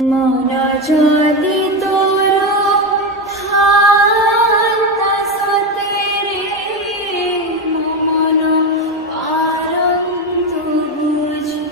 মন যদি তোর থাকতা সতে রে, মন পারন্তু বুঝি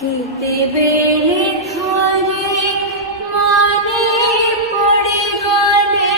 কেতে বেড়ে ধরে মানে পড়ে গলে,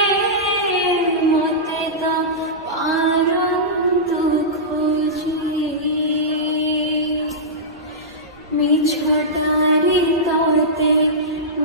মতে তা পারন্তু খোঁজি মিছটারি ততে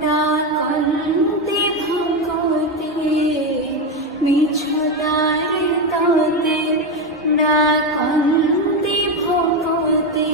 ডাকন্তে ভকতে, মিছটারি ততে ডাকন্তে ভকতে,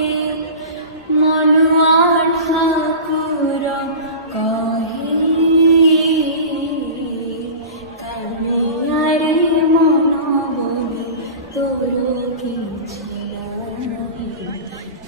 মনুয়া ঠাকুর কহে কালিয়ারে মন বলি তোর কিছু নাই,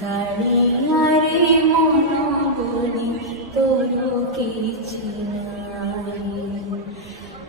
কালিয়ারে মন বলি তোর কিছু নাই।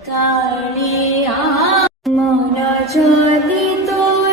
কালিয়া মন যদি তোর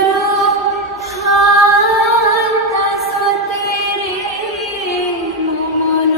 থাকতা সতে রে, মন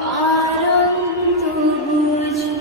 পারন্তু বুঝি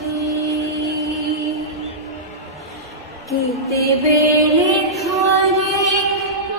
কেতে বেড়ে ধরে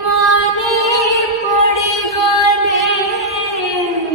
মানে পড়ে গলে,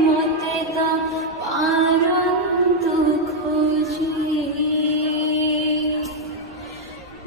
মতে তা পারন্তু খোঁজি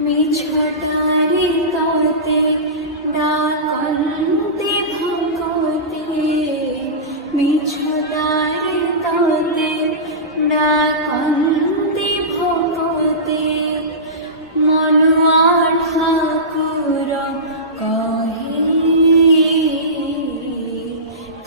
মিছটারি ততে ডাকন্তে ভকতে, মিছটারি ততে ডাকন্তে ভকতে, মনুয়া ঠাকুর কহে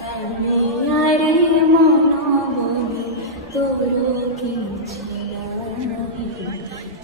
কালিয়ারে মন বলি তোর কিছু নাই,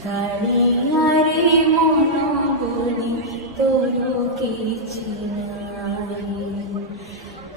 কালিয়ারে মন বলি তোর কিছু নাই।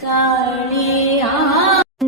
কালিয়া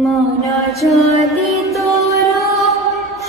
মন যদি তোর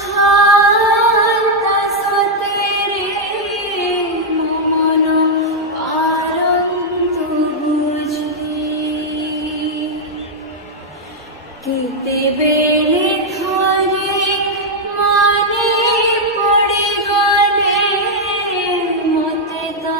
থাকতা সতে রে, মন পারন্তু বুঝি কেতে বেড়ে ধরে মানে পড়ে গলে, মতে তা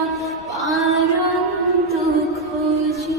পারন্তু খোঁজি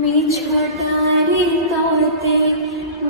মিছটারি ততে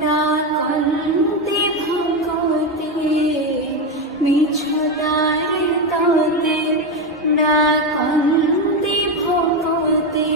ডাকন্তে ভকতে, মিছটারি ততে ডাকন্তে ভকতে,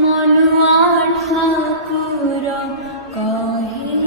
মনুয়া ঠাকুর কহে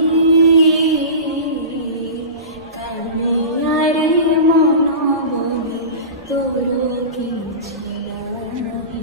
কালিয়ারে মন বলি তোর কিছু নাই,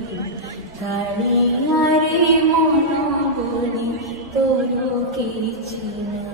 কালিয়ারে মন বলি তোর কিছু নাই।